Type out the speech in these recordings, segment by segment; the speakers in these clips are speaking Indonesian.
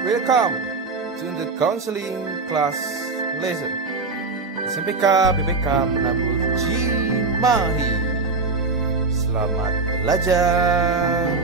Welcome to the counseling class lesson. SMPK BPK Penabur Cimahi. Selamat belajar.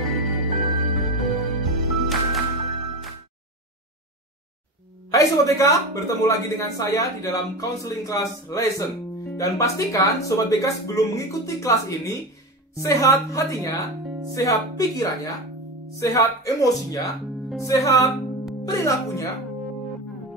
Hai Sobat BK, bertemu lagi dengan saya di dalam counseling class lesson. Dan pastikan Sobat BK sebelum mengikuti kelas ini sehat hatinya, sehat pikirannya, sehat emosinya, sehat perilakunya,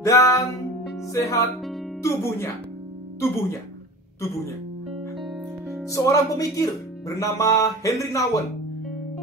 dan sehat tubuhnya. Seorang pemikir bernama Henry Nouwen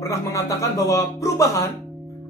pernah mengatakan bahwa perubahan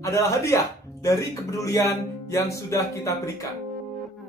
adalah hadiah dari kepedulian yang sudah kita berikan.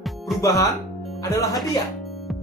Perubahan adalah hadiah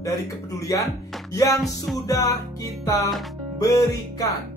dari kepedulian yang sudah kita berikan.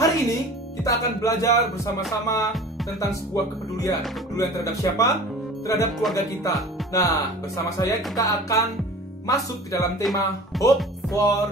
Hari ini kita akan belajar bersama-sama tentang sebuah kepedulian. Kepedulian terhadap siapa? Terhadap keluarga kita. Nah, bersama saya kita akan masuk ke dalam tema Hope for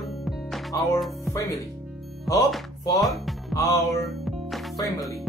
our family. Hope for our family.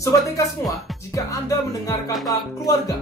Sobat TK semua, jika Anda mendengar kata keluarga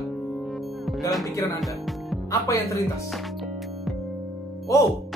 dalam pikiran Anda, apa yang terlintas? Oh,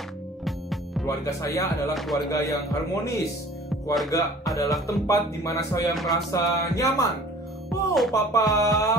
keluarga saya adalah keluarga yang harmonis. Keluarga adalah tempat di mana saya merasa nyaman. Oh, papa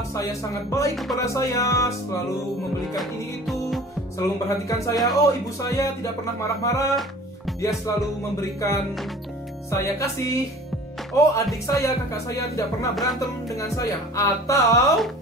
saya sangat baik kepada saya, selalu membelikan ini itu, selalu memperhatikan saya. Oh, ibu saya tidak pernah marah-marah, dia selalu memberikan saya kasih. Oh, adik saya, kakak saya tidak pernah berantem dengan saya. Atau,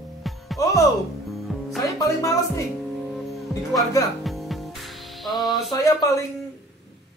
oh, saya paling malas nih di keluarga. Saya paling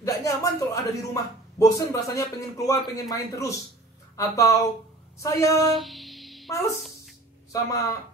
gak nyaman kalau ada di rumah. Bosen rasanya, pengen keluar, pengen main terus. Atau saya males sama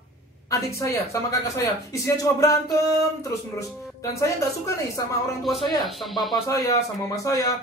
adik saya, sama kakak saya, isinya cuma berantem terus-menerus. Dan saya nggak suka nih sama orang tua saya, sama papa saya, sama mama saya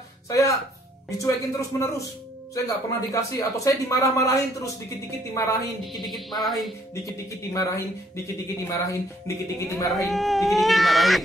dicuekin terus-menerus. Saya nggak pernah dikasih, atau saya dimarah-marahin terus, dikit-dikit dimarahin, dikit-dikit marahin, dikit-dikit dimarahin, dikit-dikit dimarahin, dikit-dikit dimarahin, dikit-dikit dimarahin.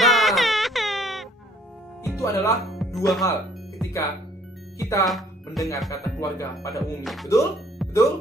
Nah, itu adalah dua hal ketika kita mendengar kata keluarga pada umumnya. Betul? Betul?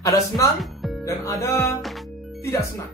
Ada senang dan ada tidak senang.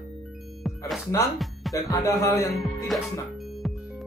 Ada senang dan ada hal yang tidak senang.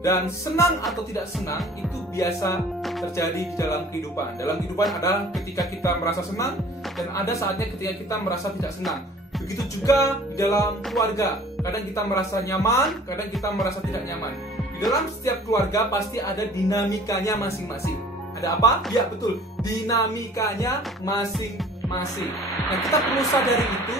Dan senang atau tidak senang itu biasa terjadi di dalam kehidupan. Dalam kehidupan ada ketika kita merasa senang dan ada saatnya ketika kita merasa tidak senang. Begitu juga di dalam keluarga. Kadang kita merasa nyaman, kadang kita merasa tidak nyaman. Di dalam setiap keluarga pasti ada dinamikanya masing-masing. Ada apa? Ya betul, dinamikanya masing-masing. Nah, kita perlu sadari itu,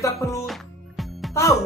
kita perlu tahu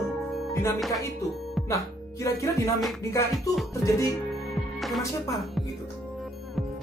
dinamika itu. Nah, kira-kira dinamika itu terjadi karena siapa? Gitu.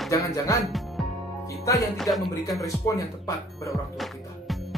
Jangan-jangan kita yang tidak memberikan respon yang tepat kepada orang tua kita.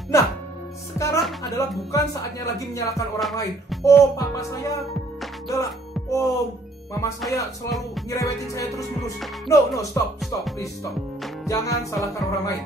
Nah, sekarang adalah bukan saatnya lagi menyalahkan orang lain. Oh, papa saya galak. Oh, mama saya selalu nyerewetin saya terus-menerus. No, stop, please stop. Jangan salahkan orang lain.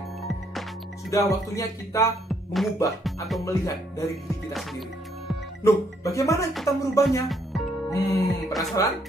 Sudah waktunya kita mengubah atau melihat dari diri kita sendiri. Loh, bagaimana kita merubahnya? Penasaran?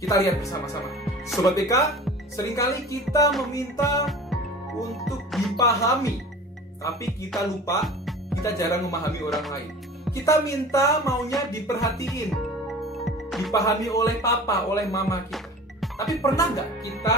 Kita lihat bersama-sama. Sobat BK, seringkali kita meminta untuk dipahami, tapi kita lupa, kita jarang memahami orang lain. Kita minta maunya diperhatiin, dipahami oleh papa, oleh mama kita. Tapi pernah nggak kita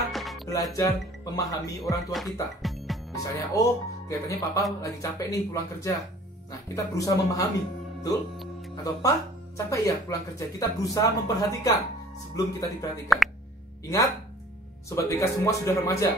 belajar memahami orang tua kita? Misalnya, oh kelihatannya papa lagi capek nih pulang kerja. Nah, kita berusaha memahami, betul? Atau pak, capek ya pulang kerja. Kita berusaha memperhatikan sebelum kita diperhatikan. Ingat, Sobat BK semua sudah remaja,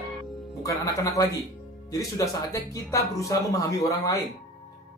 bukan anak-anak lagi. Jadi sudah saatnya kita berusaha memahami orang lain.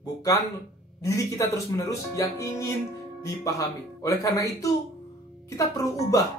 Bukan diri kita terus-menerus yang ingin dipahami. Oleh karena itu, kita perlu ubah.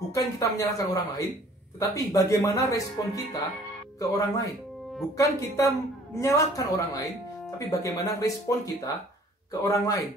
Bukan kita menyalahkan orang lain, tetapi bagaimana respon kita ke orang lain. Bukan kita menyalahkan orang lain, tapi bagaimana respon kita ke orang lain.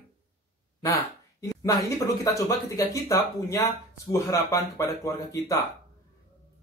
Nah, ini perlu kita coba ketika kita punya sebuah harapan kepada keluarga kita.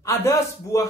Ada sebuah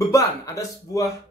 beban, ada sebuah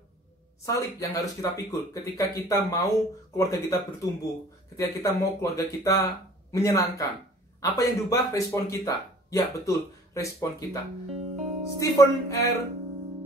salib yang harus kita pikul ketika kita mau keluarga kita bertumbuh, ketika kita mau keluarga kita menyenangkan. Apa yang diubah? Respon kita. Ya, betul, respon kita. Stephen R.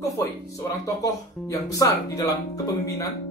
Covey, seorang tokoh yang besar di dalam kepemimpinan,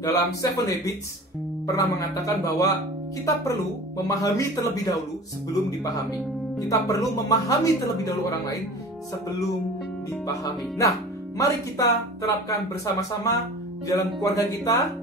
dalam Seven Habits, pernah mengatakan bahwa kita perlu memahami terlebih dahulu sebelum dipahami. Kita perlu memahami terlebih dahulu orang lain sebelum dipahami. Nah, mari kita terapkan bersama-sama di dalam keluarga kita,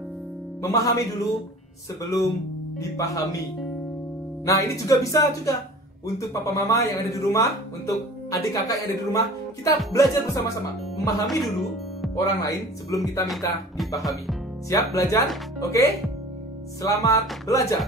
memahami dulu sebelum dipahami. Nah, ini juga bisa juga untuk papa mama yang ada di rumah, untuk adik kakak yang ada di rumah, kita belajar bersama-sama. Memahami dulu orang lain sebelum kita minta dipahami. Siap belajar? Oke? Selamat belajar.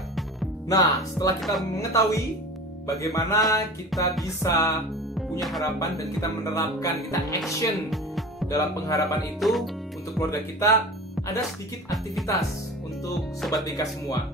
Nah, setelah kita mengetahui bagaimana kita bisa punya harapan dan kita menerapkan, kita action dalam pengharapan itu untuk keluarga kita, ada sedikit aktivitas untuk Sobat BK semua.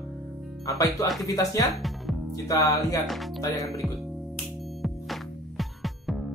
Apa itu aktivitasnya? Kita lihat tayangan berikut.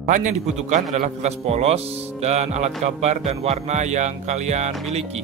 Bahan yang dibutuhkan adalah kertas polos dan alat gambar dan warna yang kalian miliki.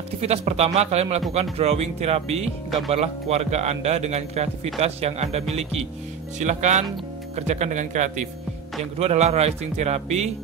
Aktivitas pertama, kalian melakukan drawing terapi. Gambarlah keluarga Anda dengan kreativitas yang Anda miliki. Silahkan kerjakan dengan kreatif. Yang kedua adalah writing terapi.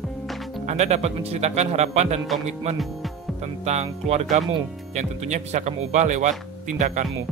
Anda dapat menceritakan harapan dan komitmen tentang keluargamu yang tentunya bisa kamu ubah lewat tindakanmu.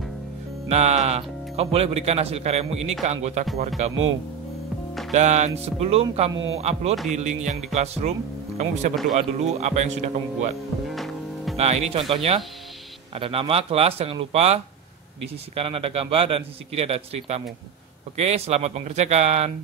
Nah, kamu boleh berikan hasil karyamu ini ke anggota keluargamu. Dan sebelum kamu upload di link yang di Classroom, kamu bisa berdoa dulu apa yang sudah kamu buat. Nah, ini contohnya. Ada nama, kelas, jangan lupa. Di sisi kanan ada gambar dan sisi kiri ada ceritamu. Oke, selamat mengerjakan.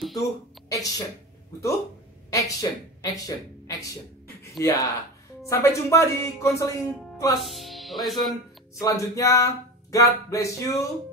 Butuh action. Butuh action, action, action. Ya, sampai jumpa di counseling class lesson selanjutnya. God bless you.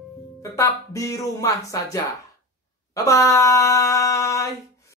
Tetap di rumah saja. Bye-bye.